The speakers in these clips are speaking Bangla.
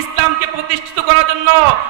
ইসলামকে প্রতিষ্ঠিত করার জন্য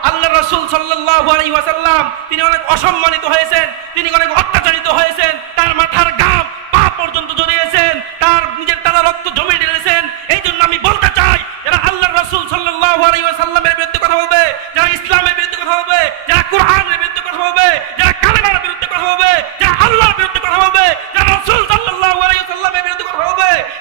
আল্লাহ রাসূল সাল্লাল্লাহু আলাইহি ওয়াসাল্লাম তিনি অনেক অসম্মানিত হয়েছেন, তিনি অনেক অত্যাচারিত হয়েছেন, তার মাথার ঘাম পা পর্যন্ত জড়িয়েছেন, তার নিজের টানা রক্ত জমে ঢেলেছেন। এই জন্য আমি বলতে চাই, যারা আল্লাহ রাসূল সাল্লাল্লাহু আলাইহি ওয়াসাল্লামের বিরুদ্ধে কথা বলবে, যারা ইসলামের বিরুদ্ধে কথা বলবে, যারা কোরআনের বিরুদ্ধে কথা বলবে, যারা কালেমার বিরুদ্ধে কথা বলবে, যারা আল্লাহর বিরুদ্ধে কথা বলবে, যারা রাসূল সাল্লাল্লাহু আলাইহি ওয়াসাল্লামের বিরুদ্ধে কথা বলবে,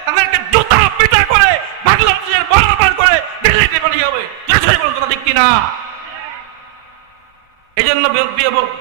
তাদেরকে জুতা পিটা করে বাংলাদেশের বর্বর করে দিল্লিতে পাঠিয়ে হবে। জয় বলুন কথা ঠিক কিনা? এই জন্য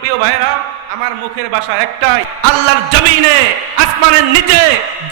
প্রিয় ভাইরা, আমার মুখের ভাষা একটাই, আল্লাহর জমিনে, আসমানের নিচে,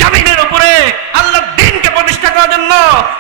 জমিনের উপরে আল্লাহর দ্বীনকে প্রতিষ্ঠা করার জন্য,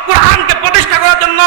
কোরআনকে প্রতিষ্ঠা করার জন্য